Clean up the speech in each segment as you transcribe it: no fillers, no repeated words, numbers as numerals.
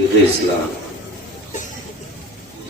اسلام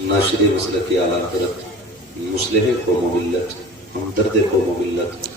ناشر مسلک اعلیٰ حضرت مصلح قوم و ملت ہمدرد قوم و ملت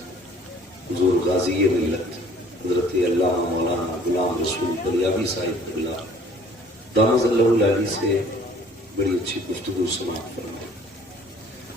حضور غازی ملت حضرت علامہ مولانا غلام رسول بلیاوی صاحب اللہ دامت اللہ العالی سے بڑی اچھی گفتگو سماعت فرمائے۔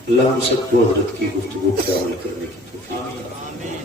اللہ ہم سب کو حضرت کی گفتگو پر عمل کرنے کی توفیق عطا فرمائے۔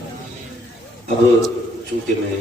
اب چونکہ میں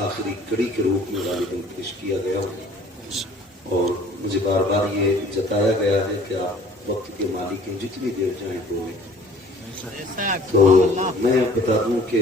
آخری کڑی کے روپ میں غالباً پیش کیا گیا ہوں اور مجھے بار بار یہ جتایا گیا ہے کہ آپ وقت کے مالک ہیں، جتنی دیر چاہیں ہوئے، تو میں بتا دوں کہ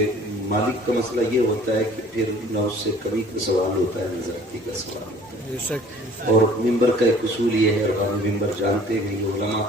مالک کا مسئلہ یہ ہوتا ہے کہ پھر نہ اس سے کمی کا سوال ہوتا ہے نہ زیادتی کا سوال ہوتا ہے۔ اور ممبر کا ایک اصول یہ ہے، اور ممبر جانتے ہیں، یہ علماء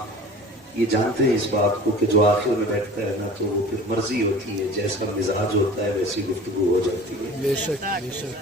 یہ جانتے ہیں اس بات کو کہ جو آخر میں بیٹھتا ہے نا تو وہ پھر مرضی ہوتی ہے، جیسا مزاج ہوتا ہے ویسی گفتگو ہو جاتی ہے۔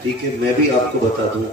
ٹھیک ہے، میں بھی آپ کو بتا دوں،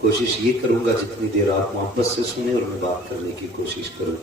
کوشش یہ کروں گا جتنی دیر آپ محبت سے سنیں اور میں بات کرنے کی کوشش کروں۔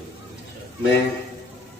میں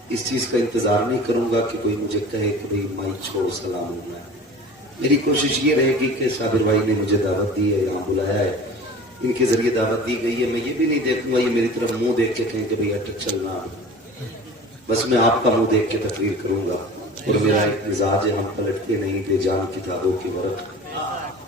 اس چیز کا انتظار نہیں کروں گا کہ کوئی مجھے کہے کہ بھئی مائک چھوڑ سلام ہونا ہے۔ میری کوشش یہ رہے گی کہ صابر بھائی نے مجھے دعوت دی ہے، یہاں بلایا ہے، ان کے ذریعے دعوت دی گئی ہے، میں یہ بھی نہیں دیکھوں گا یہ میری طرف منہ دیکھ کے کہیں کہ بھئی اٹک چلنا، بس میں آپ کا منہ دیکھ کے تقریر کروں گا۔ اور میرا ایک مزاج ہے، ہم پلٹتے نہیں بے جان کتابوں کی ورق،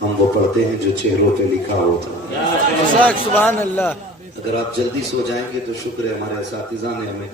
ہم وہ پڑھتے ہیں جو چہروں پہ لکھا ہوتا ہے۔ سبحان اللہ۔ اگر آپ جلدی سو جائیں گے تو شکر ہے، ہمارے اساتذہ نے ہمیں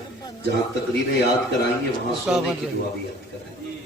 جہاں تقریریں یاد کرائیں ہیں وہاں سونے کی دعا بھی یاد کرائیں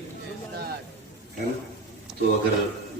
ہے نا۔ تو اگر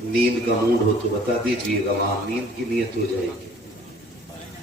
نیند کا موڈ ہو تو بتا دیجئے گا، وہاں نیند کی نیت ہو جائے گی،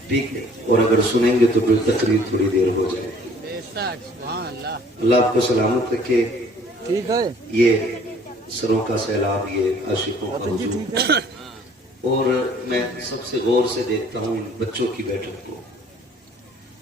ٹھیک ہے، اور اگر سنیں گے تو پھر تقریر تھوڑی دیر ہو جائے گی۔ اللہ آپ کو سلامت رکھے۔ ٹھیک ہے، یہ سروں کا سیلاب، یہ عاشقوں کا ہجوم، اور میں سب سے غور سے دیکھتا ہوں ان بچوں کی بیٹھک کو۔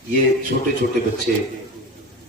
یہ چھوٹے چھوٹے بچے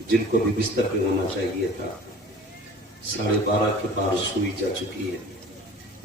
جن کو بھی بستر پہ ہونا چاہیے تھا، 12:30 کے پار سوئی جا چکی ہے،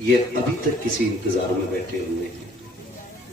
یہ ابھی تک کسی انتظار میں بیٹھے ہوئے ہیں۔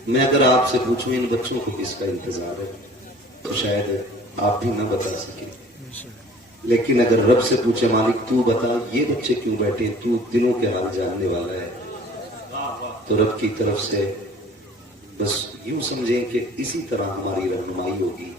میں اگر آپ سے پوچھوں ان بچوں کو کس کا انتظار ہے تو شاید آپ بھی نہ بتا سکیں، لیکن اگر رب سے پوچھے مالک تو بتا یہ بچے کیوں بیٹھے، تو دلوں کے حال جاننے والا ہے، تو رب کی طرف سے بس یوں سمجھیں کہ اسی طرح ہماری رہنمائی ہوگی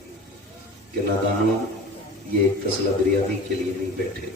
کہ نادانوں یہ ایک تسلا بریانی کے لیے نہیں بیٹھے،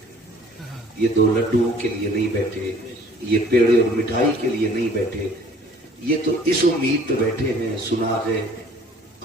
یہ 2 لڈو کے لیے نہیں بیٹھے، یہ پیڑے اور مٹھائی کے لیے نہیں بیٹھے، یہ تو اس امید پہ بیٹھے ہیں سنا ہے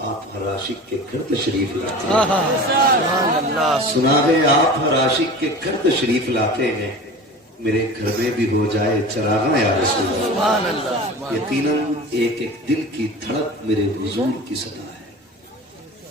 آپ ہر عاشق کے گھر تشریف لاتے ہیں، سنا ہے آپ ہر عاشق کے گھر تشریف لاتے ہیں، میرے گھر میں بھی ہو جائے چراغاں یا رسول اللہ، یقیناً ایک ایک دل کی دھڑک میرے حضور کی صدا ہے۔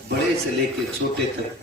بڑے سے لے کے چھوٹے تک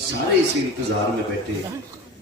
سارے اسی انتظار میں بیٹھے،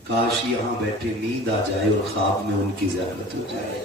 کاش یہاں بیٹھے نیند آ جائے اور خواب میں ان کی زیارت ہو جائے۔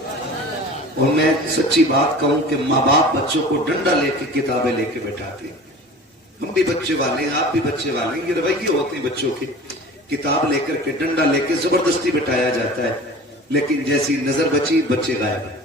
اور میں سچی بات کہوں کہ ماں باپ بچوں کو ڈنڈا لے کے کتابیں لے کے بیٹھاتے ہیں، ہم بھی بچے والے ہیں، آپ بھی بچے والے ہیں، یہ رویے ہوتے ہیں بچوں کے، کتاب لے کر کے ڈنڈا لے کے زبردستی بٹھایا جاتا ہے، لیکن جیسی نظر بچی بچے غائب ہیں۔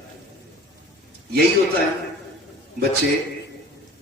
یہی ہوتا ہے، بچے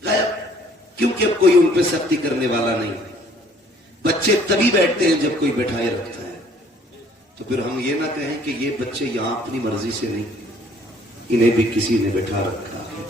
غائب، کیونکہ اب کوئی ان پہ سختی کرنے والا نہیں ہے۔ بچے تبھی بیٹھتے ہیں جب کوئی بٹھائے رکھتا ہے، تو پھر ہم یہ نہ کہیں کہ یہ بچے یہاں اپنی مرضی سے نہیں، انہیں بھی کسی نے بٹھا رکھا ہے۔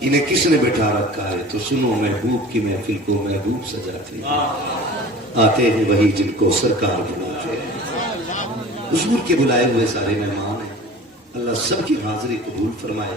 انہیں کس نے بٹھا رکھا ہے؟ تو سنو محبوب کی محفل کو محبوب سجاتے ہیں، آتے ہیں وہی جن کو سرکار بناتے ہیں۔ حضور کے بلائے ہوئے سارے مہمان ہیں، اللہ سب کی حاضری قبول فرمائے،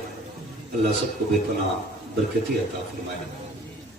اللہ سب کو بے پناہ برکتی عطا فرمائے۔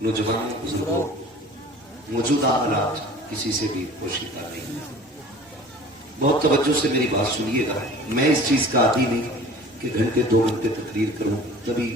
نوجوان بزرگوں، موجودہ حالات کسی سے بھی پوشیدہ نہیں، بہت توجہ سے میری بات سنیے گا۔ میں اس چیز کا عادی نہیں کہ گھنٹے 2 گھنٹے تقریر کروں تبھی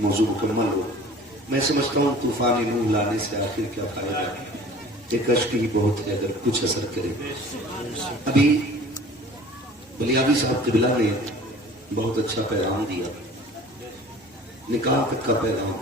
موضوع مکمل ہو۔ میں سمجھتا ہوں طوفان نوح لانے سے آخر کیا فائدہ، ایک اشک ہی بہت ہے اگر کچھ اثر کرے۔ ابھی بلیاوی صاحب قبلہ نے بہت اچھا پیغام دیا، نکاح تک کا پیغام،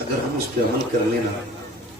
اگر ہم اس پہ عمل کر لینا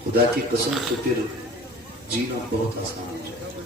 خدا کی قسم سے پھر جینا بہت آسان ہو جائے،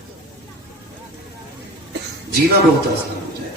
جینا بہت آسان ہو جائے۔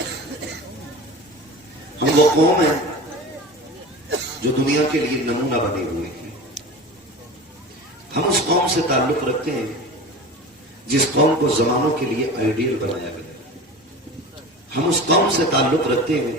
ہم وہ قوم ہیں جو دنیا کے لیے نمونہ بنے ہوئے ہیں، ہم اس قوم سے تعلق رکھتے ہیں جس قوم کو زمانوں کے لیے آئیڈیل بنایا گیا، ہم اس قوم سے تعلق رکھتے ہیں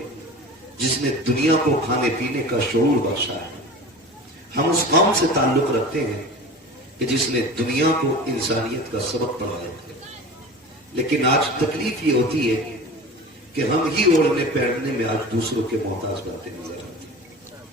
جس نے دنیا کو کھانے پینے کا شعور بخشا ہے. ہم اس قوم سے تعلق رکھتے ہیں کہ جس نے دنیا کو انسانیت کا سبق پڑھایا ہے. لیکن آج تکلیف یہ ہوتی ہے کہ ہم ہی اوڑھنے پہننے میں آج دوسروں کے محتاج بنتے نظر آتے ہیں.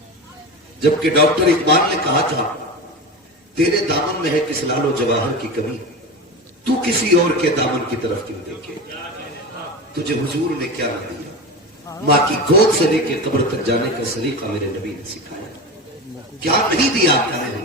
جبکہ ڈاکٹر اقبال نے کہا تھا تیرے دامن میں ہے کس لال و جواہر کی کمی, تو کسی اور کے دامن کی طرف کیوں دیکھے. تجھے حضور نے کیا نہ دیا, ماں کی گود سے لے کے قبر تک جانے کا سلیقہ میرے نبی نے سکھایا. کیا نہیں دیا آپ نے,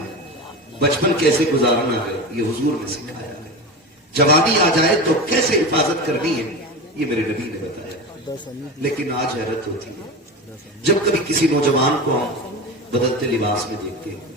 بچپن کیسے گزارنا ہے یہ حضور نے سکھایا ہے. جوانی آ جائے تو کیسے حفاظت کرنی ہے یہ میرے نبی نے بتایا. لیکن آج حیرت ہوتی ہے جب کبھی کسی نوجوان کو ہم بدلتے لباس میں دیکھتے ہیں.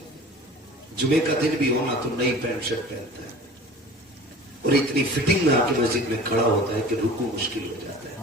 جمعے کا دن بھی ہونا تو نئی پینٹ شرٹ پہنتا ہے اور اتنی فٹنگ میں آ کے مسجد میں کھڑا ہوتا ہے کہ رکوع مشکل ہو جاتا ہے.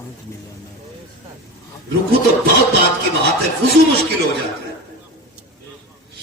رکوع تو بہت بات کی بات ہے, وضو مشکل ہو جاتا ہے.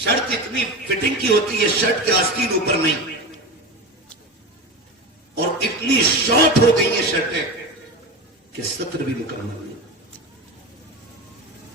شرٹ اتنی فٹنگ کی ہوتی ہے, شرٹ کے آستین اوپر نہیں, اور اتنی شارٹ ہو گئی ہیں شرٹیں کہ سطر بھی مکمل نہیں.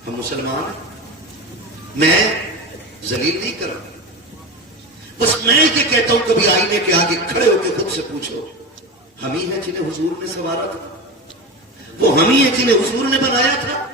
ہم مسلمان ہیں. میں ذلیل نہیں کر رہا, بس میں یہ کہتا ہوں کبھی آئینے کے آگے کھڑے ہو کے خود سے پوچھو, ہم ہی ہیں جنہیں حضور نے سنوارا تھا, وہ ہم ہی ہیں جنہیں حضور نے بنایا تھا.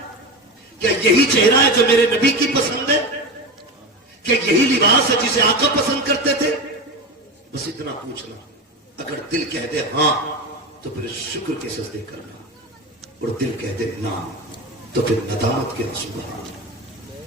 کیا یہی چہرہ ہے جو میرے نبی کی پسند ہے؟ کیا یہی لباس ہے جسے آقا پسند کرتے تھے؟ بس اتنا پوچھنا. اگر دل کہہ دے ہاں تو پھر شکر کے سجدے کرنا, اور دل کہہ دے نہ تو پھر ندامت کے آنسو بہانا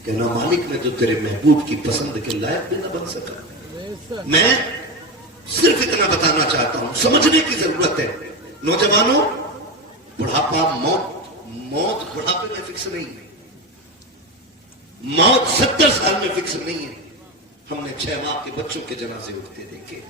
کہ نہ مالک میں تو تیرے محبوب کی پسند کے لائق بھی نہ بن سکا. میں صرف اتنا بتانا چاہتا ہوں, سمجھنے کی ضرورت ہے. نوجوانوں, بڑھاپا موت بڑھاپے میں فکس نہیں ہے, موت 70 سال میں فکس نہیں ہے. ہم نے 6 ماہ کے بچوں کے جنازے اٹھتے دیکھے,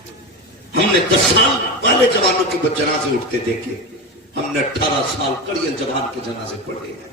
ہم نے 10 سال والے جوانوں کے جنازے اٹھتے دیکھے, ہم نے 18 سال کڑیل جوان کے جنازے پڑھے ہیں.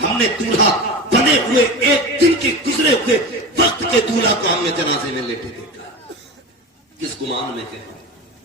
ہم نے دولہا بنے ہوئے ایک دن کے گزرے ہوئے وقت کے دولہا کو ہم نے جنازے میں لیٹے دیکھا. کس گمان میں کہ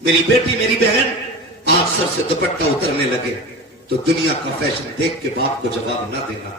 میری بیٹی میری بہن آج سر سے دوپٹہ اترنے لگے تو دنیا کا فیشن دیکھ کے باپ کو جواب نہ دینا.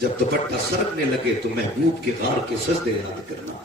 جب دوپٹہ سرکنے لگے تو محبوب کے غار کے سجدے یاد کرنا,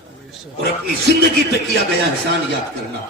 اور اپنی زندگی پہ کیا گیا احسان یاد کرنا.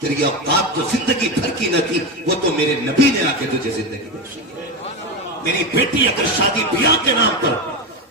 تیری اوقات جو زندگی بھر کی نہ تھی وہ تو میرے نبی نے آ کے تجھے زندگی بخشی ہے. میری بیٹی اگر شادی بیاہ کے نام پر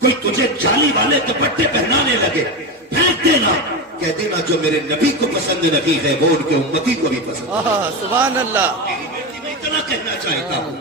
کوئی تجھے جالی والے دوپٹے پہنانے لگے, پھینک دینا, کہہ دینا جو میرے نبی کو پسند نہیں ہے وہ ان کے امتی کو بھی پسند ہے. سبحان اللہ. میری بیٹی میں اتنا کہنا چاہتا ہوں,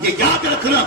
یہ یاد رکھنا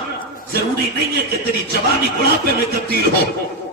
ضروری نہیں ہے کہ تیری جوانی بڑھاپے میں تبدیل ہو,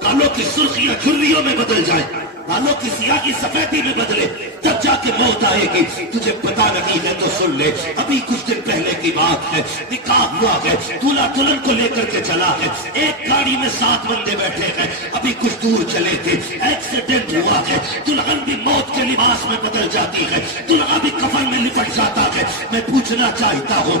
کالوں کی سرخیاں جھریوں میں بدل جائے, بالوں کی سیاہی سفیدی میں بدلے, تب جا کے موت آئے گی. تجھے پتا نہیں ہے تو سن لے, ابھی کچھ دن پہلے کی بات ہے, نکاح ہوا ہے, دولہا دلہن کو لے کر کے چلا ہے, ایک گاڑی میں 7 بندے بیٹھے ہیں, ابھی کچھ دور چلے تھے, ایکسیڈنٹ ہوا ہے, دلہن بھی موت کے لباس میں بدل جاتی ہے, دلہا بھی کفن میں لپٹ جاتا ہے. میں پوچھنا چاہتا ہوں,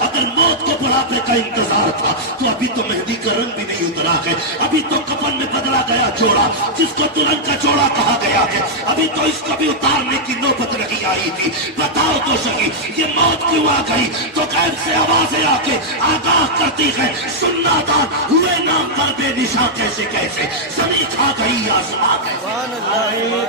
اگر موت کو بڑھاپے کا انتظار تھا تو ابھی تو مہندی کا رنگ بھی نہیں اترا ہے, ابھی تو کفن میں بدلا گیا جوڑا جس کو دلہن کا جوڑا کہا گیا ہے, ابھی تو اس کو بھی اتارنے کی نوبت نہیں آئی تھی. بتاؤ تو صحیح یہ موت کیوں آ گئی؟ تو غیب سے آوازیں آ کے آگاہ کرتی ہے, سننا دان ہوئے نام پر بے نشاں کیسے کیسے, زمین کھا گئی آسمان کیسے. سبحان اللہ.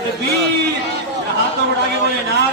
تکبیر, ہاتھوں اٹھا کے بولے نعرہ